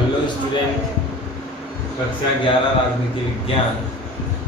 Hello student, कक्षा 11 राजनीति विज्ञान।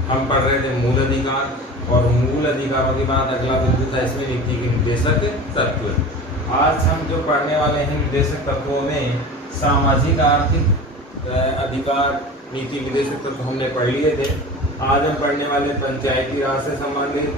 हम पढ़ रहे थे मूल अधिकार और मूल अधिकारों के बाद अगला बिंदु था इसमें नीति के निर्देशक तत्व। आज हम जो पढ़ने वाले हैं निर्देशक तत्वों में सामाजिक आर्थिक अधिकार नीति निर्देशक तत्व हमने पढ़ लिए थे। आज हम पढ़ने वाले पंचायती राज से संबंधित,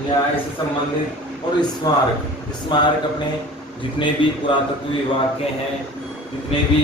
न्याय से संबंधित और स्मारक अपने जितने भी पुरातत्व विभाग के हैं, जितने भी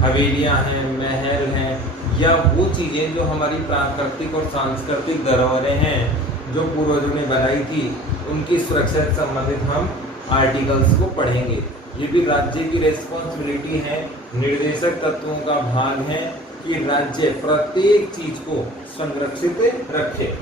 हवेलियां हैं, महल हैं, या वो चीज़ें जो हमारी प्राकृतिक और सांस्कृतिक धरोहरें हैं जो पूर्वजों ने बनाई थी, उनकी सुरक्षा से संबंधित हम आर्टिकल्स को पढ़ेंगे। ये भी राज्य की रेस्पॉन्सिबिलिटी है, निर्देशक तत्वों का भाग है कि राज्य प्रत्येक चीज को संरक्षित रखे।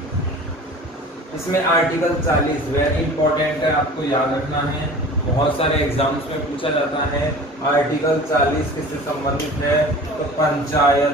इसमें आर्टिकल 40 वेरी इंपॉर्टेंट है, आपको याद रखना है, बहुत सारे एग्जाम्स में पूछा जाता है। आर्टिकल 40 किससे संबंधित है? तो पंचायत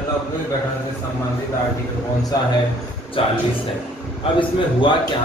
गठन से संबंधित आर्टिकल कौन सा है? 40 है। अब इसमें हुआ क्या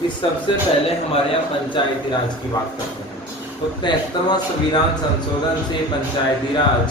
कि सबसे पहले हमारे यहाँ पंचायती राज की बात करते हैं। तो 73वां संविधान संशोधन से पंचायती राज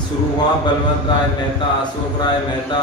शुरू हुआ। बलवंत राय मेहता, अशोक राय मेहता,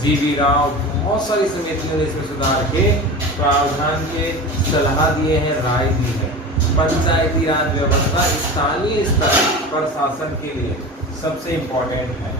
जीवी राव, बहुत सारी समितियों ने इसमें सुधार के प्रावधान के सलाह दिए हैं, राय दी है। पंचायती राज व्यवस्था स्थानीय स्तर पर शासन के लिए सबसे इम्पोर्टेंट है।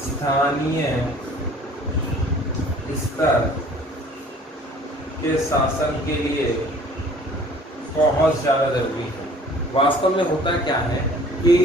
स्थानीय स्तर के शासन के लिए बहुत ज़्यादा जरूरी है। वास्तव में होता क्या है कि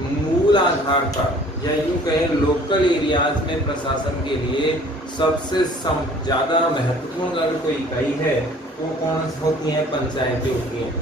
मूल आधार पर या यूँ कहें लोकल एरियाज में प्रशासन के लिए सबसे ज़्यादा महत्वपूर्ण अगर कोई इकाई है वो कौन होती हैं? पंचायतें होती हैं।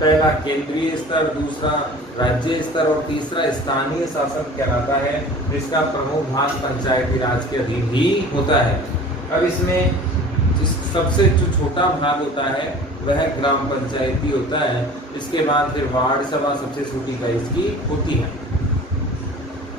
पहला केंद्रीय स्तर, दूसरा राज्य स्तर और तीसरा स्थानीय शासन कहलाता है, जिसका प्रमुख भाग पंचायती राज के अधीन ही होता है। अब इसमें सबसे जो छोटा भाग होता है वह ग्राम पंचायती होता है। इसके बाद फिर वार्ड सभा सबसे छोटी इकाई इसकी होती है।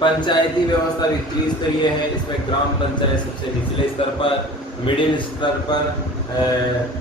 पंचायती व्यवस्था भी त्रिस्तरीय है। इसमें ग्राम पंचायत सबसे निचले स्तर पर, मिडिल स्तर पर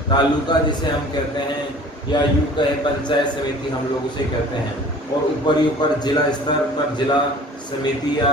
तालुका जिसे हम कहते हैं, या यूँ कहे पंचायत समिति हम लोग उसे कहते हैं, और ऊपर ही ऊपर जिला स्तर पर जिला समिति या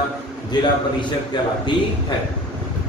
जिला परिषद कहलाती है।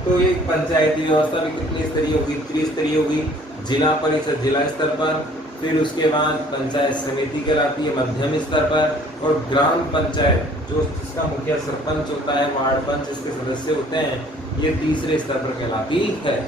तो एक पंचायती व्यवस्था भी कितनी स्तरीय होगी? त्रिस्तरीय होगी। जिला परिषद जिला स्तर पर, फिर उसके बाद पंचायत समिति कहलाती है मध्यम स्तर पर, और ग्राम पंचायत जो जिसका मुखिया सरपंच होता है, वार्ड पंच इसके सदस्य होते हैं, ये तीसरे स्तर पर कहलाती है।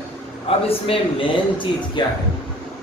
अब इसमें मेन चीज क्या है?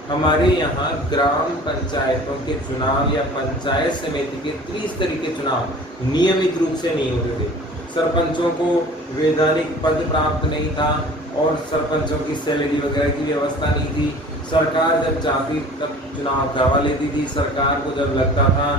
हमारे यहाँ ग्राम पंचायतों के चुनाव या पंचायत समिति के त्रिस्तरीय के चुनाव नियमित रूप से नहीं होते थे। सरपंचों को वैधानिक पद प्राप्त नहीं था और सरपंचों की सैलरी वगैरह की व्यवस्था नहीं थी। सरकार जब चाहती तब चुनाव करवा लेती थी। सरकार को जब लगता था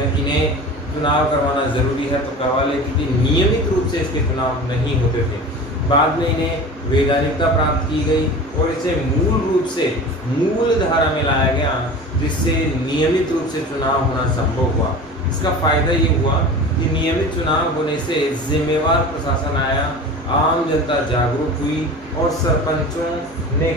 इन्हें चुनाव करवाना जरूरी है तो करवा लेती थी। नियमित रूप से इसके चुनाव नहीं होते थे। बाद में इन्हें वैधानिकता प्राप्त की गई और इसे मूल रूप से मूल धारा में लाया गया, जिससे नियमित रूप से चुनाव होना संभव हुआ। इसका फायदा ये हुआ कि नियमित चुनाव होने से जिम्मेवार प्रशासन आया, आम जनता जागरूक हुई और सरपंचों ने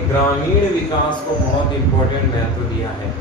ग्रामीण विकास को बहुत इम्पोर्टेंट महत्व दिया है।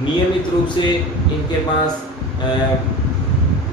नियमित रूप से इनके पास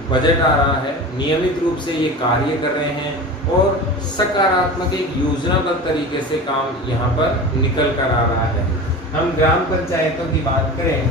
बजट आ रहा है, नियमित रूप से ये कार्य कर रहे हैं और सकारात्मक एक योजनाबद्ध तरीके से काम यहाँ पर निकल कर आ रहा है। हम ग्राम पंचायतों की बात करें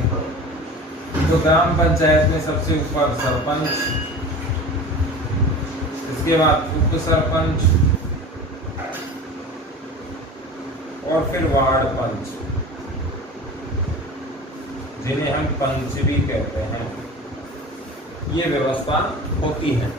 तो ग्राम पंचायत में सबसे ऊपर सरपंच, इसके बाद उप सरपंच और फिर वार्ड पंच, जिन्हें हम पंच भी कहते हैं, ये व्यवस्था होती है।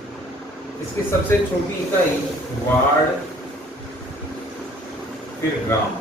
इसकी सबसे छोटी इकाई वार्ड, फिर ग्राम,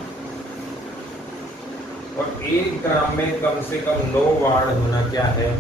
और एक ग्राम में कम से कम 9 वार्ड होना क्या है?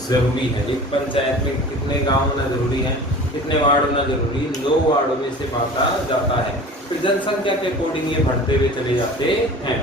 जरूरी है। एक पंचायत में कितने गांव होना जरूरी है, कितने वार्ड होना जरूरी? 9 वार्डों में से बांटा जाता है। फिर जनसंख्या के अकॉर्डिंग ये बढ़ते हुए चले जाते हैं।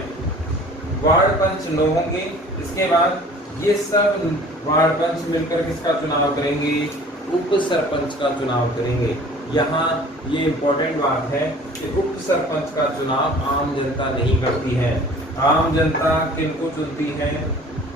वार्ड पंच 9 होंगे। इसके बाद ये सब वार्ड पंच मिलकर किसका चुनाव करेंगे? उप सरपंच का चुनाव करेंगे। यहाँ ये इम्पोर्टेंट बात है कि उप सरपंच का चुनाव आम जनता नहीं करती है। आम जनता किनको चुनती है?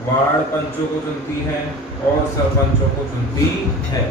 वार्ड पंचों को चुनती है और सरपंचों को चुनती है।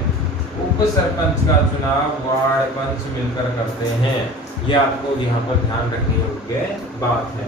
उप सरपंच का चुनाव वार्ड पंच मिलकर करते हैं। ये आपको यहाँ पर ध्यान रखने योग्य बात है।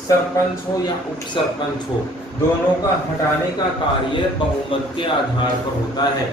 सरपंच हो या उप सरपंच हो, दोनों का हटाने का कार्य बहुमत के आधार पर होता है।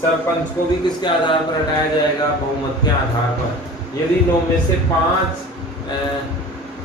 सरपंच को भी किसके आधार पर हटाया जाएगा? बहुमत के आधार पर। यदि 9 में से 5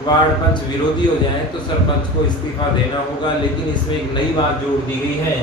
वार्ड पंच विरोधी हो जाएं तो सरपंच को इस्तीफा देना होगा। लेकिन इसमें एक नई बात जोड़ दी गई है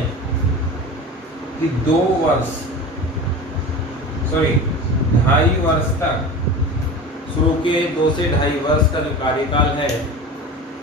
कि 2.5 वर्ष तक, शुरू के 2 से 2.5 वर्ष का जो कार्यकाल है,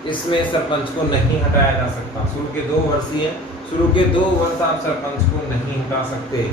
इसमें सरपंच को नहीं हटाया जा सकता। शुरू के 2 वर्ष ही है, शुरू के 2 वर्ष आप सरपंच को नहीं हटा सकते।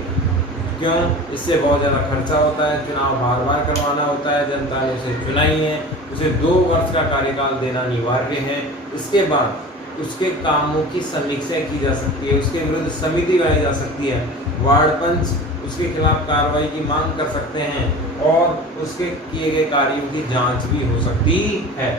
क्यों? इससे बहुत ज़्यादा खर्चा होता है, चुनाव बार बार करवाना होता है, जनता ने उसे चुना ही है, उसे 2 वर्ष का कार्यकाल देना अनिवार्य है। इसके बाद उसके कामों की समीक्षा की जा सकती है, उसके विरुद्ध समिति बनाई जा सकती है, वार्ड पंच उसके खिलाफ कार्रवाई की मांग कर सकते हैं और उसके किए गए कार्यों की जांच भी हो सकती है।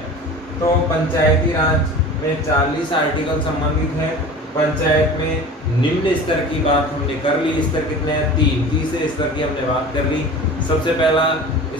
तो पंचायती राज में 40 आर्टिकल संबंधित है। पंचायत में निम्न स्तर की बात हमने कर ली। स्तर कितने हैं? 3। तीसरे स्तर की हमने बात कर ली। सबसे पहला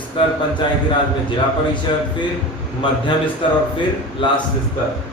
स्तर पंचायती राज में जिला परिषद, फिर मध्यम स्तर और फिर लास्ट स्तर।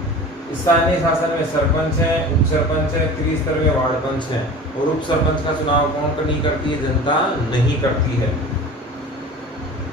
स्थानीय शासन में सरपंच है, उप सरपंच है, त्रिस्तर में वार्ड पंच है। और उप सरपंच का चुनाव कौन नहीं करती है? जनता नहीं करती है।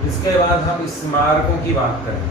इसके बाद हम स्मारकों की बात करें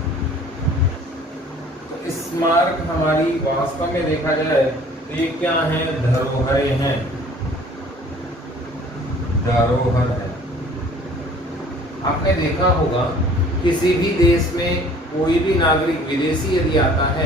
तो स्मारक हमारी वास्तव में देखा जाए तो ये क्या है? धरोहरें हैं, धरोहर है। आपने देखा होगा किसी भी देश में कोई भी नागरिक विदेशी यदि आता है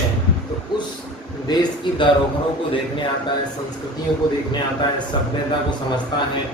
तो उस देश की धरोहरों को देखने आता है, संस्कृतियों को देखने आता है, सभ्यता को समझता है,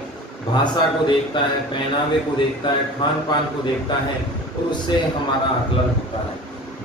भाषा को देखता है, पहनावे को देखता है, खान पान को देखता है और उससे हमारा आकलन होता है।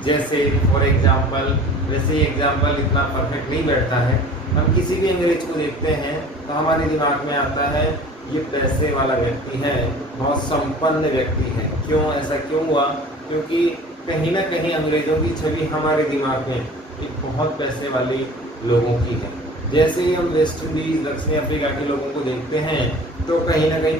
जैसे फॉर एग्जाम्पल, वैसे एग्जाम्पल इतना परफेक्ट नहीं बैठता है, हम किसी भी अंग्रेज को देखते हैं तो हमारे दिमाग में आता है ये पैसे वाला व्यक्ति है, बहुत संपन्न व्यक्ति है। क्यों? ऐसा क्यों हुआ? क्योंकि कहीं ना कहीं अंग्रेजों की छवि हमारे दिमाग में एक बहुत पैसे वाले लोगों की है। जैसे ही हम वेस्ट इंडीज, दक्षिण अफ्रीका के लोगों को देखते हैं तो कहीं ना कहीं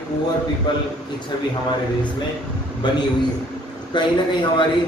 पुअर पीपल की छवि हमारे देश में बनी हुई है। कहीं ना कहीं हमारी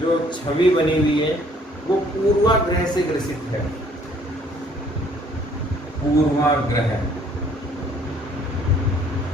जो छवि बनी हुई है वो पूर्वाग्रह से ग्रसित है।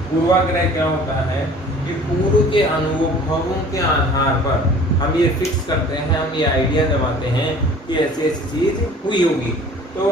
पूर्वाग्रह क्या होता है कि पूर्व के अनुभवों के आधार पर हम ये फिक्स करते हैं, हम ये आइडिया जमाते हैं कि ऐसी ऐसी चीज हुई होगी। तो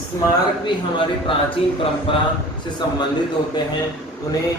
स्मारक भी हमारी प्राचीन परंपरा से संबंधित होते हैं। उन्हें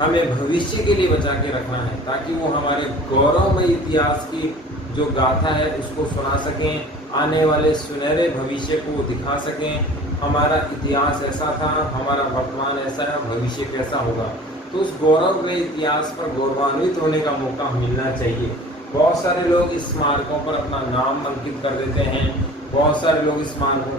हमें भविष्य के लिए बचा के रखना है ताकि वो हमारे गौरवमय इतिहास की जो गाथा है उसको सुना सकें, आने वाले सुनहरे भविष्य को दिखा सकें। हमारा इतिहास ऐसा था, हमारा वर्तमान ऐसा है, भविष्य कैसा होगा। तो उस गौरवमय इतिहास पर गौरवान्वित होने का मौका मिलना चाहिए। बहुत सारे लोग इस स्मारकों पर अपना नाम अंकित कर देते हैं, बहुत सारे लोग इस स्मारकों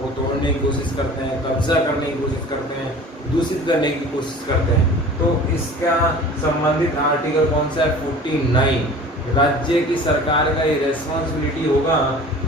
को तोड़ने की कोशिश करते हैं, कब्जा करने की कोशिश करते हैं, दूषित करने की कोशिश करते हैं। तो इसका संबंधित आर्टिकल कौन सा है? 49। राज्य की सरकार का ये रेस्पॉन्सिबिलिटी होगा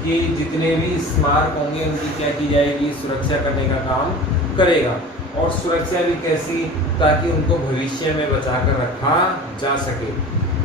कि जितने भी स्मारक होंगे उनकी क्या की जाएगी? सुरक्षा करने का काम करेगा। और सुरक्षा भी कैसी? ताकि उनको भविष्य में बचा कर रखा जा सके।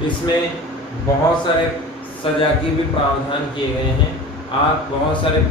इसमें बहुत सारे सजा की भी प्रावधान किए गए हैं। आप बहुत सारे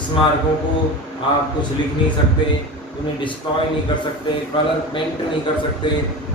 स्मारकों को आप कुछ लिख नहीं सकते, उन्हें डिस्ट्रॉय नहीं कर सकते, कलर पेंट नहीं कर सकते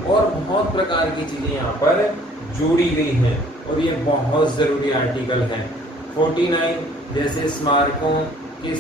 और बहुत प्रकार की चीज़ें यहाँ पर जोड़ी गई हैं और ये बहुत ज़रूरी आर्टिकल है। 49 जैसे स्मारकों की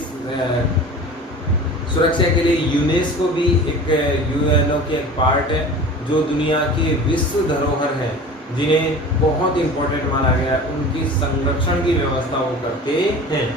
सुरक्षा के लिए यूनेस्को भी एक यूएनओ के एक पार्ट है जो दुनिया की विश्व धरोहर है, जिन्हें बहुत इम्पोर्टेंट माना गया है। उनकी संरक्षण की व्यवस्था वो करते हैं।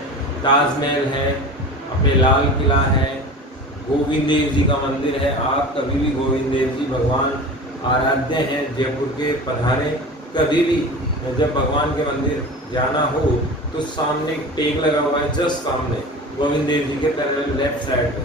ताजमहल है, अपने लाल किला है, गोविंद देव जी का मंदिर है। आप कभी भी गोविंद देव जी भगवान आराध्य हैं, जयपुर के पधारे, कभी भी जब भगवान के मंदिर जाना हो तो सामने एक टेग लगा हुआ है, जस्ट सामने गोविंद देव जी के पैनल लेफ्ट साइड पे,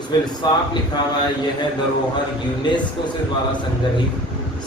उसमें साफ लिखा हुआ है यह धरोहर यूनेस्को से द्वारा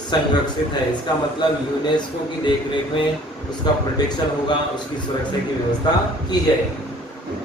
संरक्षित है। इसका मतलब यूनेस्को की देखरेख में उसका प्रोटेक्शन होगा, उसकी सुरक्षा की व्यवस्था की जाएगी।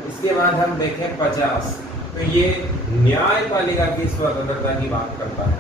इसके बाद हम देखें 50, तो ये न्यायपालिका की स्वतंत्रता की बात करता है।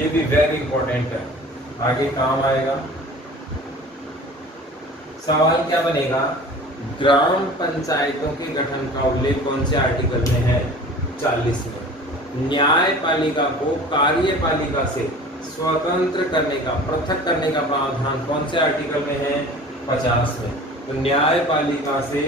ये भी वेरी इंपॉर्टेंट है, आगे काम आएगा। सवाल क्या बनेगा, ग्राम पंचायतों के गठन का उल्लेख कौन से आर्टिकल में है? 40 में। न्यायपालिका को कार्यपालिका से स्वतंत्र करने का, पृथक करने का प्रावधान कौन से आर्टिकल में है? 50 में। तो न्यायपालिका से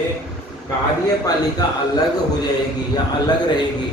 कार्यपालिका अलग हो जाएगी या अलग रहेगी,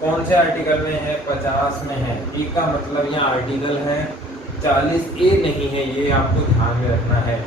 कौन से आर्टिकल में है? 50 में है। ई का मतलब यहाँ आर्टिकल है, 40A नहीं है, ये आपको ध्यान में रखना है।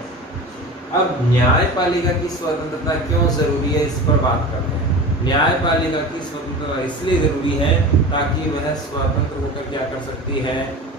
अब न्यायपालिका की स्वतंत्रता क्यों जरूरी है, इस पर बात करते हैं। न्यायपालिका की स्वतंत्रता इसलिए जरूरी है ताकि वह स्वतंत्र होकर क्या कर सकती है?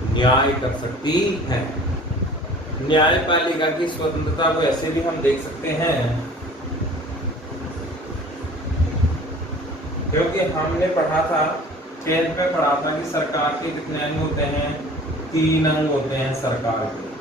न्याय कर सकती है। न्यायपालिका की स्वतंत्रता को ऐसे भी हम देख सकते हैं, क्योंकि हमने पढ़ा था, 10th में पढ़ा था कि सरकार के कितने अंग होते हैं? 3 अंग होते हैं सरकार के।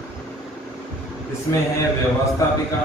इसमें है व्यवस्थापिका,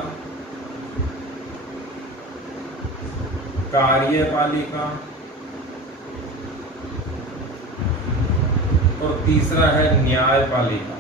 कार्यपालिका और तीसरा है न्यायपालिका।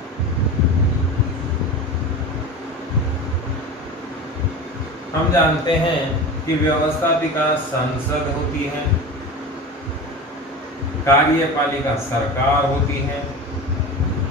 हम जानते हैं कि व्यवस्थापिका संसद होती है, कार्यपालिका सरकार होती है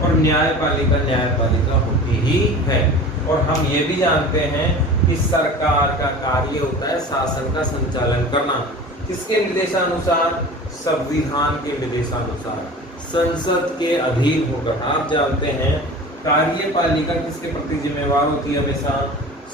और न्यायपालिका होती ही है। और हम ये भी जानते हैं कि सरकार का कार्य होता है शासन का संचालन करना, किसके निर्देशानुसार? संविधान के निर्देशानुसार, संसद के अधीन होकर। आप जानते हैं कार्यपालिका किसके प्रति जिम्मेवार होती है? हमेशा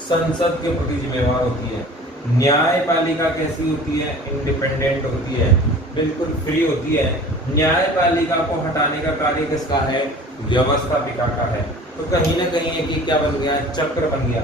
संसद के प्रति जिम्मेवार होती है। न्यायपालिका कैसी होती है? इंडिपेंडेंट होती है, बिल्कुल फ्री होती है। न्यायपालिका को हटाने का कार्य किसका है? व्यवस्थापिका का है। तो कहीं ना कहीं एक क्या बन गया? चक्र बन गया।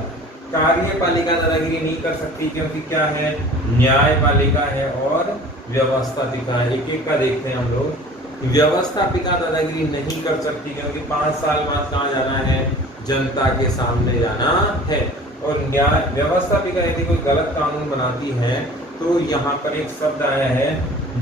कार्यपालिका दादागिरी नहीं कर सकती क्योंकि क्या है? न्यायपालिका है और व्यवस्थापिका है। एक एक का देखते हैं हम लोग। व्यवस्थापिका दादागिरी नहीं कर सकती क्योंकि 5 साल बाद कहाँ जाना है? जनता के सामने जाना है। और न्याय व्यवस्थापिका यदि कोई गलत कानून बनाती है तो यहाँ पर एक शब्द आया है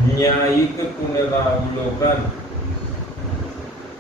न्यायिक पुनरावलोकन।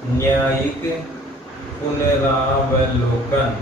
न्यायिक पुनरावलोकन,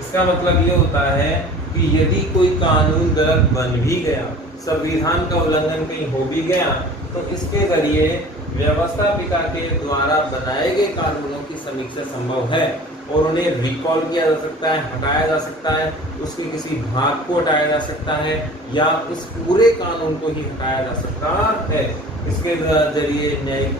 इसका मतलब ये होता है कि यदि कोई कानून गलत बन भी गया, संविधान का उल्लंघन कहीं हो भी गया, तो इसके जरिए व्यवस्थापिका के द्वारा बनाए गए कानूनों की समीक्षा संभव है और उन्हें रिकॉल किया जा सकता है, हटाया जा सकता है, उसके किसी भाग को हटाया जा सकता है या इस पूरे कानून को ही हटाया जा सकता है इसके जरिए, न्यायिक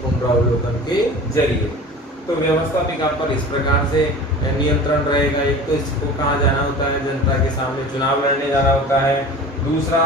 पुनरावलोकन के जरिए। तो व्यवस्थापिका पर इस प्रकार से नियंत्रण रहेगा। एक तो इसको कहाँ जाना होता है? जनता के सामने चुनाव लड़ने जाना होता है। दूसरा,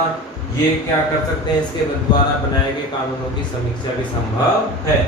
ये क्या कर सकते हैं? इसके द्वारा बनाए गए कानूनों की समीक्षा भी संभव है।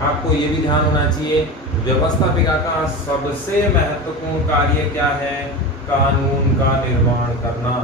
आपको ये भी ध्यान होना चाहिए, व्यवस्थापिका का सबसे महत्वपूर्ण कार्य क्या है? कानून का निर्माण करना।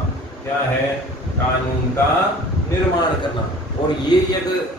क्या है? कानून का निर्माण करना। और ये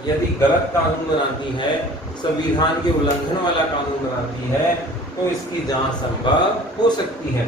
यदि गलत कानून बनाती है, संविधान के उल्लंघन वाला कानून बनाती है, तो इसकी जांच संभव हो सकती है।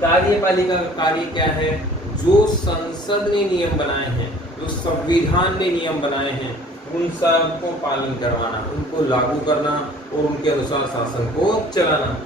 कार्यपालिका का कार्य क्या है? जो संसद ने नियम बनाए हैं, जो संविधान ने नियम बनाए हैं, उन सब को पालन करवाना, उनको लागू करना और उनके अनुसार शासन को चलाना।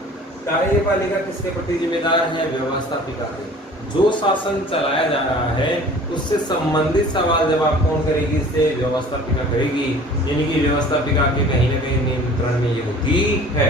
कार्यपालिका किसके प्रति जिम्मेदार है? व्यवस्थापिका के। जो शासन चलाया जा रहा है उससे संबंधित सवाल जवाब कौन करेगी? इससे व्यवस्थापिका करेगी। यानी कि व्यवस्थापिका के कहीं ना कहीं नियंत्रण में ये होती है।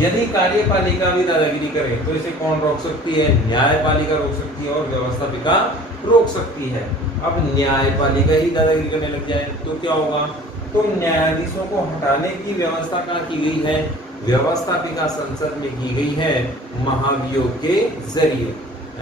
यदि कार्यपालिका भी दादागिरी करे तो इसे कौन रोक सकती है? न्यायपालिका रोक सकती है और व्यवस्थापिका रोक सकती है। अब न्यायपालिका ही दादागिरी करने लग जाए तो क्या होगा? तो न्यायाधीशों को हटाने की व्यवस्था कहाँ की गई है? व्यवस्थापिका संसद में की गई है, महाभियोग के जरिए।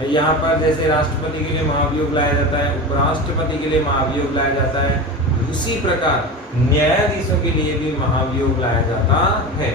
यहाँ पर जैसे राष्ट्रपति के लिए महाभियोग लाया जाता है, उपराष्ट्रपति के लिए महाभियोग लाया जाता है, उसी प्रकार न्यायाधीशों के लिए भी महाभियोग लाया जाता है।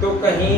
तो कहीं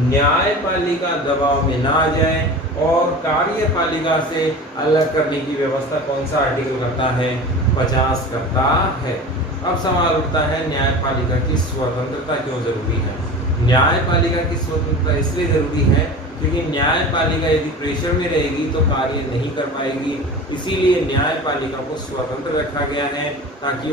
न्यायपालिका दबाव में ना आ जाए और कार्यपालिका से अलग करने की व्यवस्था कौन सा आर्टिकल करता है? 50 करता है। अब सवाल उठता है, न्यायपालिका की स्वतंत्रता क्यों जरूरी है? न्यायपालिका की स्वतंत्रता इसलिए जरूरी है क्योंकि न्यायपालिका यदि प्रेशर में रहेगी तो कार्य नहीं कर पाएगी। इसीलिए न्यायपालिका को स्वतंत्र रखा गया है ताकि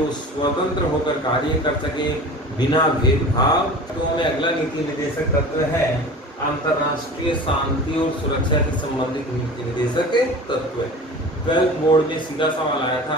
वो स्वतंत्र होकर कार्य कर सके बिना भेदभाव। तो में अगला नीति निर्देशक तत्व है अंतर्राष्ट्रीय शांति और सुरक्षा से संबंधित नीति निर्देशक तत्व। 12th बोर्ड में सीधा सवाल आया था,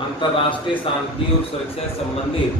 अंतर्राष्ट्रीय शांति और सुरक्षा से संबंधित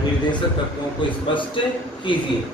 निर्देशक तत्वों को स्पष्ट कीजिए।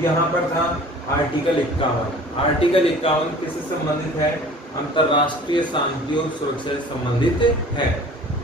यहाँ पर था आर्टिकल 51। आर्टिकल 51 किससे संबंधित है? अंतर्राष्ट्रीय शांति और सुरक्षा से संबंधित है।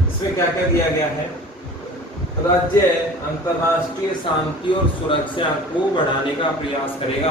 इसमें क्या क्या दिया गया है? राज्य अंतर्राष्ट्रीय शांति और सुरक्षा को बढ़ाने का प्रयास करेगा।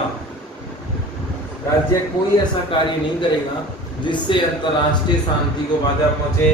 राज्य कोई ऐसा कार्य नहीं करेगा जिससे अंतर्राष्ट्रीय शांति को बाधा पहुंचे,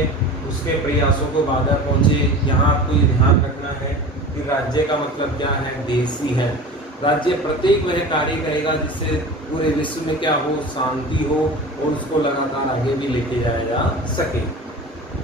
उसके प्रयासों को बाधा पहुंचे। यहाँ आपको ये ध्यान रखना है कि राज्य का मतलब क्या है? देश ही है। राज्य प्रत्येक वह कार्य करेगा जिससे पूरे विश्व में क्या हो? शांति हो और उसको लगातार आगे भी लेके जाया जा सके।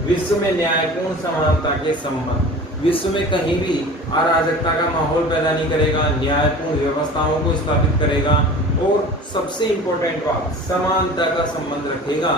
विश्व में न्यायपूर्ण समानता के संबंध, विश्व में कहीं भी अराजकता का माहौल पैदा नहीं करेगा, न्यायपूर्ण व्यवस्थाओं को स्थापित करेगा और सबसे इम्पोर्टेंट बात, समानता का संबंध रखेगा।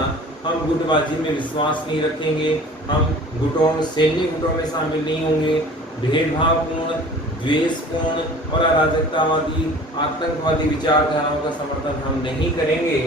हम गुटबाजी में विश्वास नहीं रखेंगे, हम सैन्य गुटों में शामिल नहीं होंगे, भेदभावपूर्ण, द्वेषपूर्ण और अराजकतावादी, आतंकवादी विचारधाराओं का समर्थन हम नहीं करेंगे।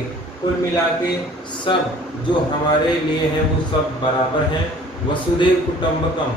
कुल मिला के सब जो हमारे लिए हैं वो सब बराबर हैं। वसुधैव कुटुंबकम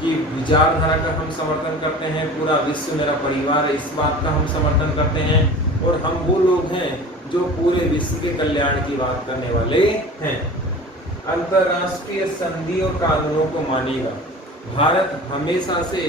की विचारधारा का हम समर्थन करते हैं। पूरा विश्व मेरा परिवार है, इस बात का हम समर्थन करते हैं। और हम वो लोग हैं जो पूरे विश्व के कल्याण की बात करने वाले हैं। अंतर्राष्ट्रीय संधि और कानूनों को मानेगा। भारत हमेशा से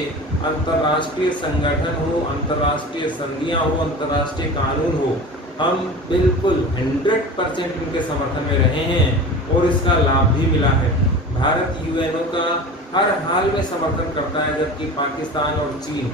अंतर्राष्ट्रीय संगठन हो, अंतर्राष्ट्रीय संधियां हो, अंतर्राष्ट्रीय कानून हो, हम बिल्कुल 100% उनके समर्थन में रहे हैं और इसका लाभ भी मिला है। भारत यूएनओ का हर हाल में समर्थन करता है, जबकि पाकिस्तान और चीन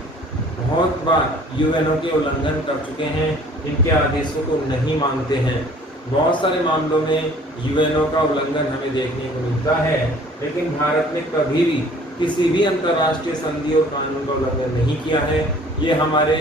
बहुत बार यूएनओ के उल्लंघन कर चुके हैं, इनके आदेशों को नहीं मानते हैं। बहुत सारे मामलों में यूएनओ का उल्लंघन हमें देखने को मिलता है, लेकिन भारत ने कभी भी किसी भी अंतर्राष्ट्रीय संधि और कानून का उल्लंघन नहीं किया है। ये हमारे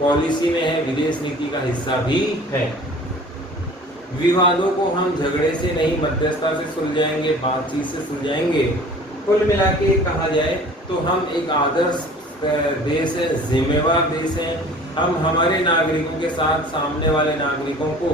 पॉलिसी में है, विदेश नीति का हिस्सा भी है। विवादों को हम झगड़े से नहीं, मध्यस्थता से सुलझाएंगे, बातचीत से सुलझाएंगे। कुल मिला के कहा जाए तो हम एक आदर्श देश है, जिम्मेवार देश है। हम हमारे नागरिकों के साथ सामने वाले नागरिकों को,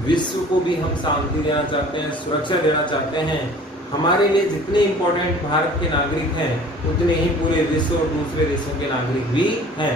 विश्व को भी हम शांति देना चाहते हैं, सुरक्षा देना चाहते हैं। हमारे लिए जितने इम्पोर्टेंट भारत के नागरिक हैं उतने ही पूरे विश्व और दूसरे देशों के नागरिक भी हैं।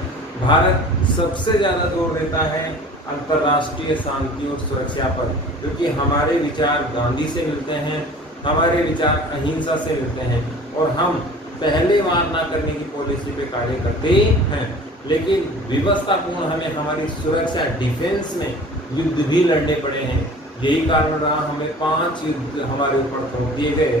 भारत सबसे ज़्यादा जोर देता है अंतर्राष्ट्रीय शांति और सुरक्षा पर, क्योंकि हमारे विचार गांधी से मिलते हैं, हमारे विचार अहिंसा से मिलते हैं और हम पहले वार ना करने की पॉलिसी पे कार्य करते हैं। लेकिन व्यवस्थापूर्ण हमें हमारी सुरक्षा, डिफेंस में युद्ध भी लड़ने पड़े हैं। यही कारण रहा हमें 5 युद्ध हमारे ऊपर थोप दिए गए,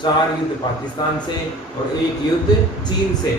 4 युद्ध पाकिस्तान से और 1 युद्ध चीन से।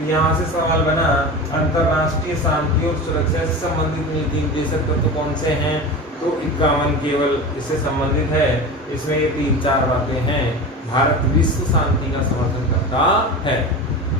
यहाँ से सवाल बना, अंतर्राष्ट्रीय शांति और सुरक्षा से संबंधित नीति निर्देशक तत्व कौन से हैं? तो 51 केवल इससे संबंधित है। इसमें ये 3-4 बातें हैं। भारत विश्व शांति का समर्थन करता है।